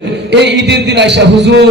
এই ঈদের দিন আইসা হুজুর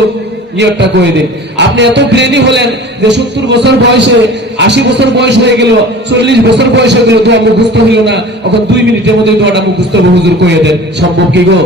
নিয়তটা করে দিন। আপনি এত ব্রেনি হলেন যে 70 বছর বয়সে 80 বছর বয়স হয়ে গেল, 40 বছর বয়স হয়ে গেল, দোয়া মুখস্থ হইল না, এখন 2 মিনিটের মধ্যে দোয়াটা মুখস্থ হবে, হুজুর কইয়ে দেন। সম্ভব কি গো?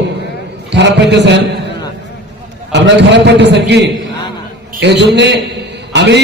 খারাপ পাইতেছেন? আপনারা খারাপ পাইতেছেন কি? এই জন্য আমি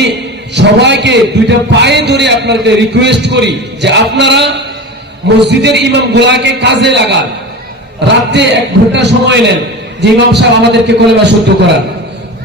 সবাইকে দুইটা পায়ে ধরে আপনাকে রিকোয়েস্ট করি যে আপনারা মসজিদের ইমাম গুলাকে কাজে লাগান। রাতে 1 ঘন্টা সময় নেন যে ইমাম সাহেব আমাদেরকে কলেমা শুদ্ধ করান।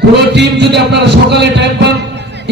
পুরো টিম যদি আপনারা সকালে টাইম পান,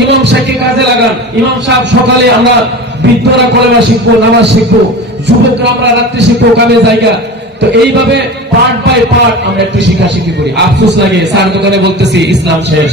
ইমাম সাহেবকে কাজে লাগান। ইমাম সাহেব সকালে, আমরা বৃদ্ধরা কলেমা শিখবো, নামাজ শিখবো, যুবকরা আমরা রাত্রে শিখবো কামের জায়গা। তো এইভাবে পার্ট বাই পার্ট আমরা একটু শিখাশিখি করি। আফসোস লাগে, স্যার দোকানে বলতেছি ইসলাম শেষ,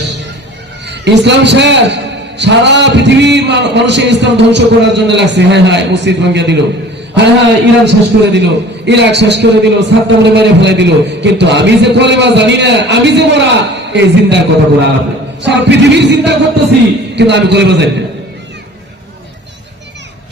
ইসলাম শেষ। সারা পৃথিবীর মানুষের ইসলাম ধ্বংস করার জন্য লাগছে। হ্যাঁ হ্যাঁ, মসজিদ ভাঙিয়ে দিল, হ্যাঁ হ্যাঁ, ইরান শেষ করে দিল, ইরাক শেষ করে দিল, সাদ্দামরে মেরে ফেলে দিল। কিন্তু আমি যে কলেমা জানি না, আমি যে মরা, এই জিন্দার কথা বলা আলাদা। সারা পৃথিবীর চিন্তা করতেছি, কিন্তু আমি কলেমা জানি না।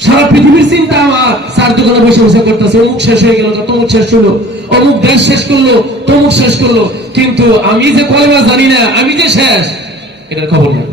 সারা পৃথিবীর চিন্তা আমার স্যার দোকানে বসে বসে করতেছে, অমুক শেষ হয়ে গেল, তমুক শেষ হলো, অমুক দেশ শেষ করলো, তমুক শেষ করলো। কিন্তু আমি যে কলেমা জানি না, আমি যে শেষ, এটার খবর নেই।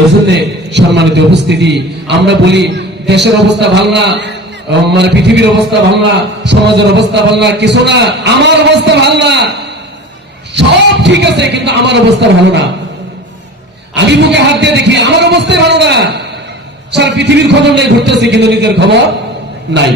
এই জন্য সম্মানিত উপস্থিতি, আমরা বলি দেশের অবস্থা ভালো না, মানে পৃথিবীর অবস্থা ভালো না, সমাজের অবস্থা ভালো না, কিছু না, আমার অবস্থা ভালো না। সব ঠিক আছে, কিন্তু আমার অবস্থা ভালো না। আমি মুখে হাত দিয়ে দেখি আমার অবস্থা ভালো না। সারা পৃথিবীর খবর নেই, ঘুরতেছি, কিন্তু নিজের খবর নাই।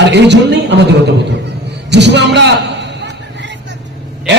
আর এই জন্যই আমাদের অতবত, যে সময় আমরা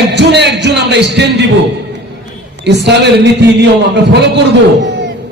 একজনে একজন আমরা স্ট্যান্ড দিব, ইসলামের নীতি নিয়ম আমরা ফলো করব,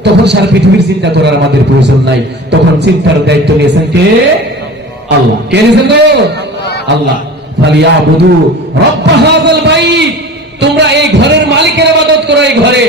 তখন সারা পৃথিবীর চিন্তা করার আমাদের প্রয়োজন নাই। তখন চিন্তার দায়িত্ব নিয়েছেন কে? আল্লাহ। কে নিয়েছেন গো? আল্লাহ। ফালিয়াবুদু রাব্ব হাযাল বাইত, তোমরা এই ঘরের মালিকের ইবাদত করো। এই ঘরে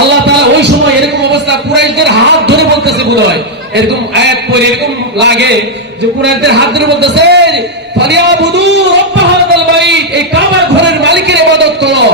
আল্লাহ তাআলা ওই সময় এরকম অবস্থা, কুরাইশদের হাত ধরে বলতেছে, বোধহয় এরকম আয়াত পড়ে এরকম লাগে যে কুরাইশদের হাত ধরে বলতেছে, ফালিয়াবুদু রাব্ব হাযাল বাইত, এই কাবার ঘরের মালিকের ইবাদত করো।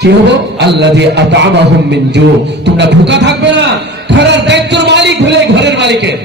কি হবো? আল্লাযী আত'আমাহুম মিন জু, তোমরা ভুকা থাকবে না, ঘরের দায়িত্বের মালিক হলে ঘরের মালিকের।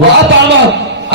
ওয়া আত'আমা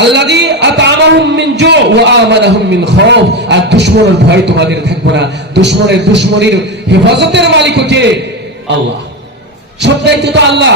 আল্লাযী আত'আমাহুম মিন জু ওয়া আমানাহুম মিন খাউফ, আর দুশমনের ভয় তোমাদের থাকবে না। দুশমনের হেফাজতের মালিক কে? আল্লাহ। সব দায়িত্ব তো আল্লাহ।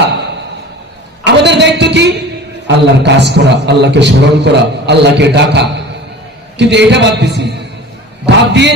আমাদের দায়িত্ব কি? আল্লাহর কাজ করা, আল্লাহকে স্মরণ করা, আল্লাহকে ডাকা। কিন্তু এটা বাদ দিছি, বাদ দিয়ে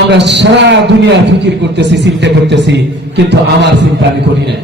আমরা সারা দুনিয়া ফিকির করতেছি, চিন্তা করতেছি, কিন্তু আমার চিন্তা আমি করি না।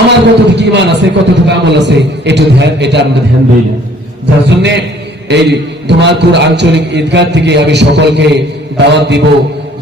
আমার কতটুকু ঈমান আছে, কতটুকু আমল আছে, এটা আমরা ধ্যান দিই না। যার জন্য এই ধুমারপুর আঞ্চলিক ঈদগাহ থেকে আমি সকলকে দাওয়াত দিব,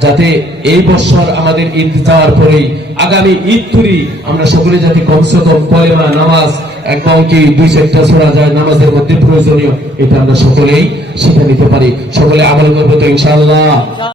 যাতে এই বছর আমাদের ঈদ যাওয়ার পরেই আগামী ঈদ তুরি আমরা সকলে যাতে কমসে কম কলেমা, নামাজ, একদম কি 2-4টা সূরা যায় নামাজের মধ্যে প্রয়োজনীয়, এটা আমরা সকলেই শিখে নিতে পারি। সকলে আমল করবো তো ইনশাআল্লাহ।